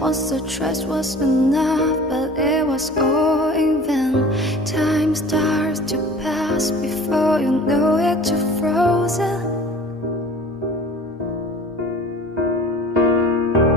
Once the trust was enough, but it was all in vain. Time starts to pass before you know it, you're frozen.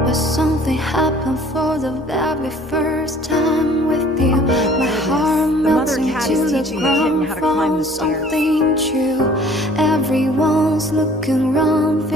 But something happened for the very first time with you. My heart melts into the ground from something true. Everyone's looking around,